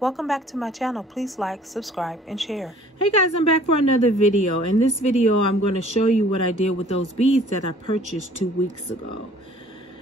Welcome back to my channel. Please like, subscribe, and share. Hey guys, I'm back for another video. In this video, I'm going to show you what I did with those beads that I purchased 2 weeks ago.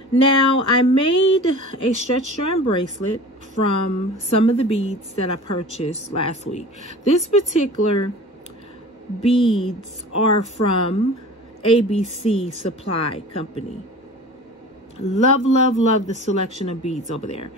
Now, I made a stretch strand bracelet from some of the beads that I purchased last week. This particular beads are from ABC Supply Company. Love, love, love the selection of beads over there.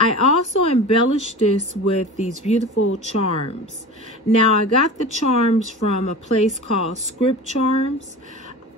I also embellished this with these beautiful charms. Now, I got the charms from a place called Script Charms.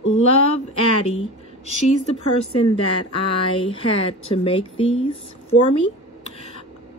Love Addie. She's the person that I had to make these for me.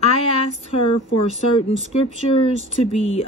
I asked her for certain scriptures to be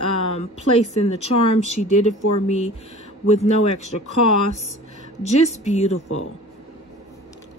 placed in the charms. She did it for me with no extra cost. Just beautiful.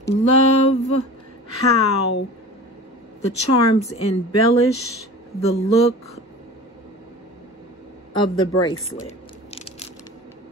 Love how the charms embellish the look of the bracelet.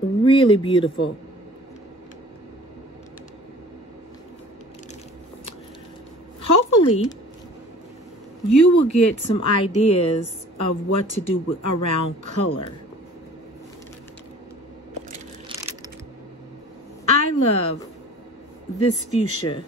Really beautiful. Hopefully, you will get some ideas of what to do around color. I love this fuchsia.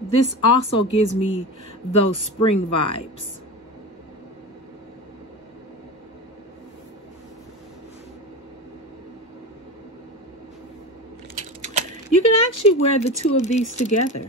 This also gives me those spring vibes. You can actually wear the two of these together.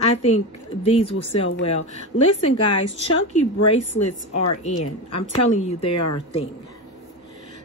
I think these will sell well. Listen, guys, chunky bracelets are in. I'm telling you, they are a thing.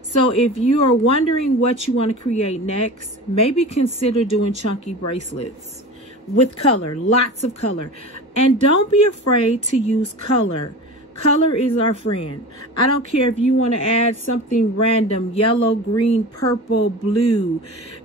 So if you are wondering what you want to create next, maybe consider doing chunky bracelets with color, lots of color. And don't be afraid to use color. Color is our friend. I don't care if you want to add something random, yellow, green, purple, blue.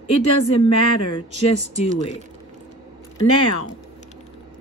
It doesn't matter. Just do it. Now,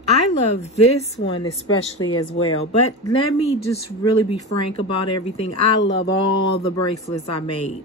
I love this one especially as well, but let me just really be frank about everything. I love all the bracelets I made,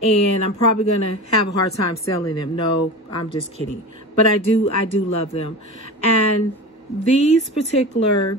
and I'm probably gonna have a hard time selling them. No, I'm just kidding, but I do love them. And these particular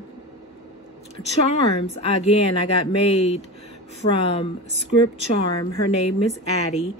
charms, again, I got made from Script Charm. Her name is Addie.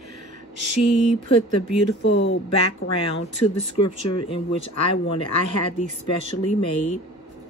She put the beautiful background to the scripture in which I wanted. I had these specially made,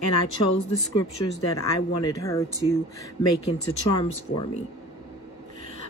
and I chose the scriptures that I wanted her to make into charms for me.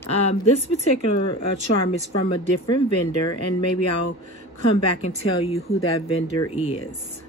This particular charm is from a different vendor, and maybe I'll come back and tell you who that vendor is.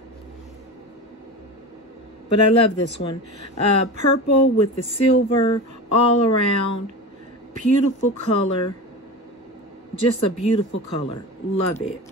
But I love this one. Purple with the silver all around. Beautiful color. Just a beautiful color. Love it.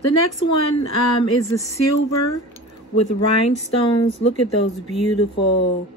The next one is a silver with rhinestones. Look at those beautiful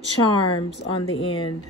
charms on the end.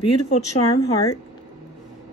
Beautiful charm heart.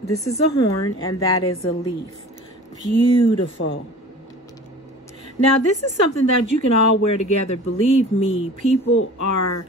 This is a horn, and that is a leaf. Beautiful. Now, this is something that you can all wear together. Believe me, people are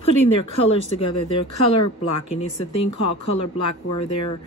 putting their colors together. They're color blocking. It's a thing called color block, where they're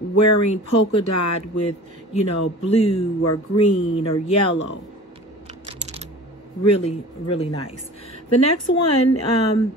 wearing polka dot with, you know, blue or green or yellow. Really, really nice. The next one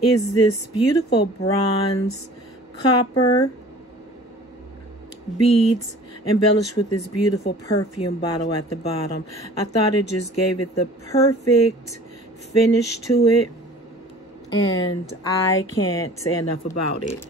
is this beautiful bronze copper beads embellished with this beautiful perfume bottle at the bottom. I thought it just gave it the perfect finish to it, and I can't say enough about it.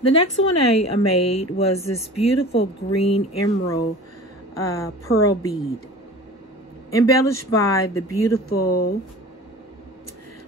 The next one I made was this beautiful green emerald pearl bead, embellished by the beautiful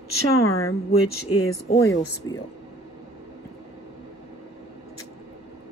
charm, which is oil spill.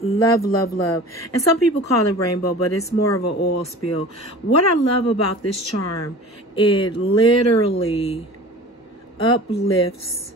Love, love, love. And some people call it rainbow, but it's more of an oil spill. What I love about this charm, it literally uplifts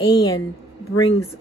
and brings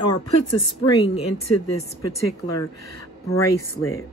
or puts a spring into this particular bracelet.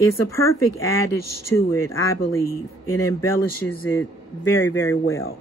It's a perfect adage to it, I believe. It embellishes it very, very well.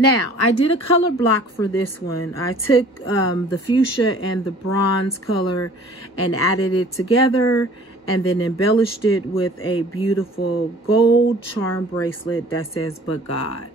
Now, I did a color block for this one. I took the fuchsia and the bronze color and added it together and then embellished it with a beautiful gold charm bracelet that says, "But God."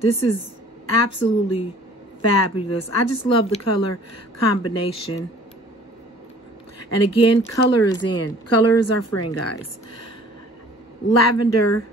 This is absolutely fabulous. I just love the color combination. And again, color is in. Color is our friend, guys. Lavender.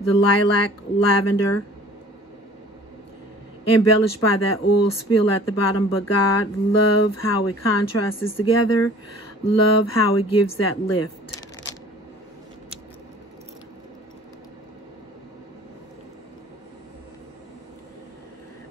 The lilac lavender, embellished by that oil spill at the bottom. But God, love how it contrasts together. Love how it gives that lift.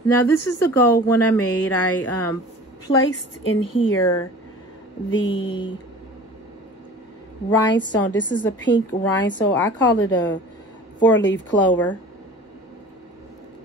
Now this is the gold one I made. I placed in here the rhinestone. This is a pink rhinestone. I call it a 4-leaf clover.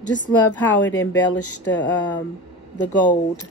Just love how it embellished the gold.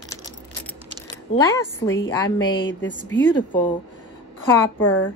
Lastly, I made this beautiful copper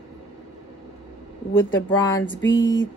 with the bronze bead.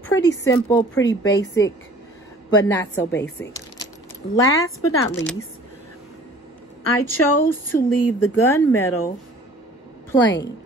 Pretty simple, pretty basic, but not so basic. Last but not least, I chose to leave the gunmetal plain,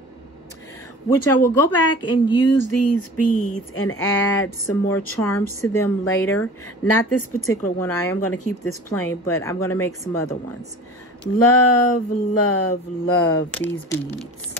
which I will go back and use these beads and add some more charms to them later. Not this particular one. I am going to keep this plain, but I'm going to make some other ones. Love, love, love these beads.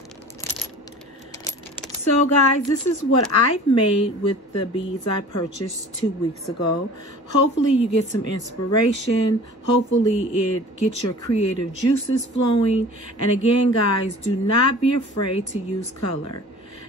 So guys, this is what I've made with the beads I purchased 2 weeks ago. Hopefully you get some inspiration. Hopefully it gets your creative juices flowing. And again, guys, do not be afraid to use color.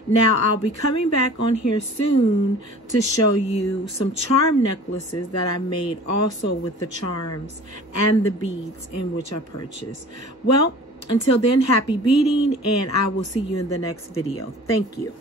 Now, I'll be coming back on here soon to show you some charm necklaces that I made also with the charms and the beads in which I purchased. Well, until then, happy beading, and I will see you in the next video. Thank you.